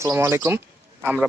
আসসালামু আলাইকুম। আমরা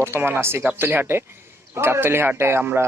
বর্তমান আছি গাবতলী হাটে। গাবতলী হাটে আমরা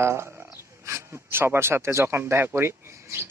সবার সাথে যখন দেখা করি,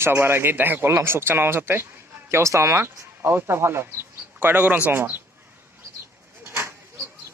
সবার আগে দেখা করলাম সুকচান মামার সাথে। কি অবস্থা মামা? অবস্থা ভালো কয়টা গরু আনছো মামা?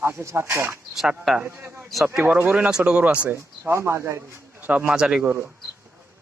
আছে 7টা। 7টা। সব কি বড় গরু না ছোট গরু আছে? সব মাঝারি। সব মাঝারি গরু।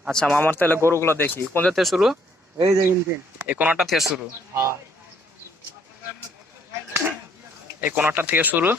আচ্ছা মামার তাহলে গরুগুলো দেখি, কোন জাত থেকে শুরু? এই দেখেন এই কোনাটা থেকে শুরু। হ্যাঁ, এই কোনাটা থেকে শুরু।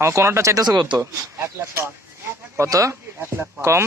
আমার কোনাটা চাইতেছে কত? 1 লাখ পাঁচ। কত? 1 লাখ পাঁচ। কম?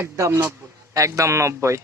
একদম 90। একদম 90।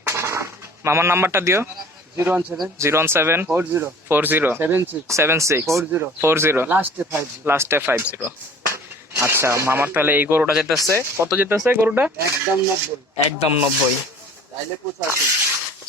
মামার নাম্বারটা দিও। 017 017 40 40 76 76 40 40 লাস্টে 50। লাস্টে 50। আচ্ছা মামার তাহলে এই গরুটা যেতেছে কত? যেতেছে গরুটা একদম 90। একদম 90। চাইলে 85।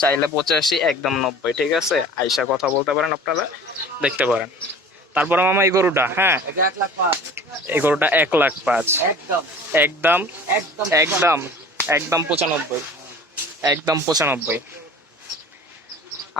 চাইলে 85, একদম 90। ঠিক আছে, আইসা কথা বলতে পারেন, আপনারা দেখতে পারেন। তারপরে মামা এই গরুটা, হ্যাঁ এটা 1 লাখ পাঁচ। এই গরুটা 1,05,000। একদম একদম একদম একদম একদম 95। একদম 95।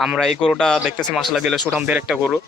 আমরা এই গরুটা দেখতেছি মাসাল্লাহ দিলে সুঠামদের একটা গরু।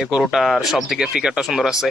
এই গরুটার সব দিকে ফিগারটা সুন্দর আছে,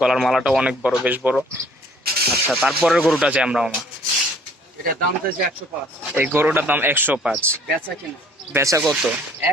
গলার মালাটাও অনেক বড়, বেশ বড়। আচ্ছা তারপরের গরুটা যে আমরা মামা, এটা দাম চাইছে 105। এই গরুটার দাম 105। বেচা কিনা বেচা কত?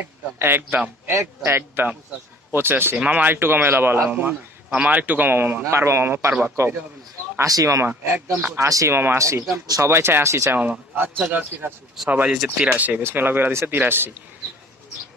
একদম একদম একদম একদম 85। 85। মামা আরেকটু কমে এলা বলো মামা। মামা আরেকটু কমা মামা, পারবা মামা, পারবা কম। এটা হবে না। 80 মামা, একদম 80 মামা, 80। একদম 85। সবাই চায় 80 চায় মামা। আচ্ছা যাও, ঠিক আছে। সবাই যে 83 বিসমিল্লাহ করে দিছে 83।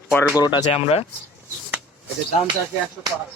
পরের গরুটা যে আমরা, এটা দাম চাইছে 105।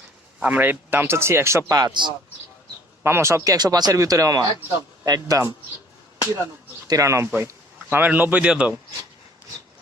আমরা এর দাম চাচ্ছি 105। মামা সব কি 105 এর ভিতরে মামা? একদম একদম 93। 93। মামার 90 দিয়ে দাও।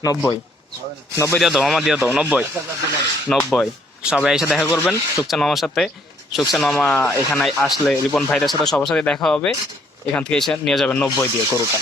90 হবে না। 90 দিয়ে দাও মামা, দিয়ে দাও 90। আচ্ছা, দিলাম। 90। সবাই এসে দেখা করবেন সুকচান মামার সাথে। সুকচান মামা এখানে আসলে রিপন ভাইদের সাথে সবার সাথে দেখা হবে। এখান থেকে এসে নিয়ে যাবেন 90 দিয়ে গরুটা।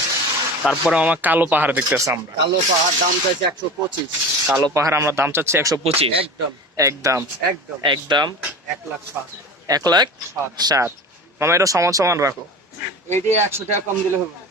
তারপরে মামা কালো পাহাড় দেখতেছে আমরা। কালো পাহাড় দাম চাইছে 125। কালো পাহাড় আমরা দাম চাচ্ছি 125। একদম একদম একদম একদম 1 লাখ 7। 1,07,000। মামা এটা সমান সমান রাখো। এইটি 100 টাকা কম দিলে হবে না।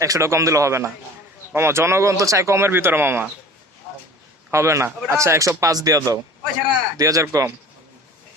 100 টাকা কম দিলে হবে না মামা, জনগণ তো চাই কমের ভিতরে মামা, হবে না। আচ্ছা 105 দিয়ে দাও, 2000 কম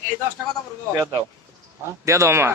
এই 10 টাকা কথা বলবো। দিয়ে দাও। হ্যাঁ? দিয়ে দাও মামা,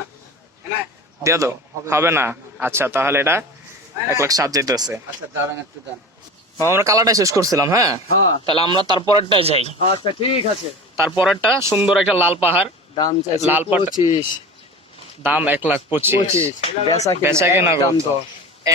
না, দিয়ে দাও। হবে না। আচ্ছা তাহলে এটা 1,07,000 যেতেছে। আচ্ছা দাঁড়ান একটু দাঁড়ান। মামা আমরা কালারটাই শেষ করছিলাম, হ্যাঁ হ্যাঁ তাহলে আমরা তারপরেরটাই যাই। আচ্ছা ঠিক আছে। তারপরেরটা সুন্দর একটা লাল পাহাড়। দাম চাইছে লাল পাট- 25। দাম 1,25,000। 25 বেচা কেনা দাম কত? তো।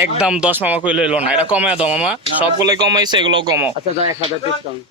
একদম 10 মামা কইলে হইলো না, এটা কমায় দাও মামা। সবগুলো কমাইছে, এগুলো কমো। আচ্ছা দাও 1000 ডিসকাউন্ট।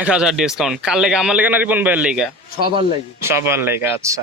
1,000 ডিসকাউন্ট। কার লেগে? আমার লেগে না রিপন ভাইয়ের লেগে? সবার লাগি। সবার লেগে। আচ্ছা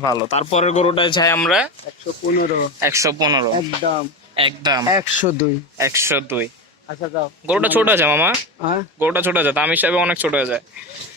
ভালো। তারপরের গরুটায় যাই আমরা 115। 115। একদম একদম 102। 102। আচ্ছা দাও। গরুটা ছোট আছে মামা, হ্যাঁ গরুটা ছোট আছে, দাম হিসাবে অনেক ছোট হয়ে যায়।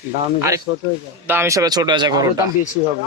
দাম আরে- ছোট হয়ে যায়। দাম হিসাবে ছোট হয়ে যায় আরো গরুটা। দাম বেশি হবে।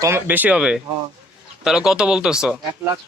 কম বেশি হবে? হ্যাঁ তাহলে কত বলতেছো? 1 লাখ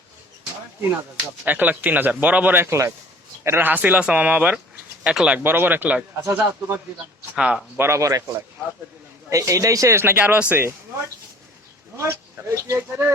3,000 দাও। 1,03,000 বরাবর 1 লাখ। এটার হাসিল আছে মামা আবার। 1 লাখ বরাবর 1 লাখ। আচ্ছা যাও তোমার দিলাম। হ্যাঁ বরাবর 1 লাখ। আচ্ছা দিলাম। এইটাই শেষ নাকি আরো আছে এই কি হয়েছে রে?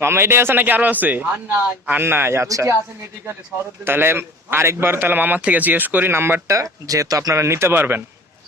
মামা? এটাই আছে নাকি আরো আছে? আর নাই। আর নাই? আচ্ছা তুই কি আছে মেডিকেলে সরদ? তাহলে আরেকবার তাহলে মামার থেকে জিজ্ঞেস করি নাম্বারটা, যেহেতু আপনারা নিতে পারবেন।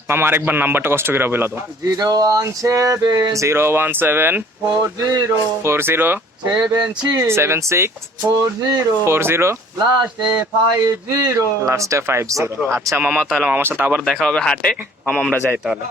মামা আরেকবার নাম্বারটা কষ্ট করে বলে দাও। 017 017 40 40 76 76 40 40 লাস্টে 50। লাস্টে 50। আচ্ছা মামা তাহলে মামার সাথে আবার দেখা হবে হাটে। মামা আমরা যাই তাহলে।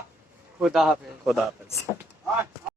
খোদা হাফেজ। খোদা হাফেজ।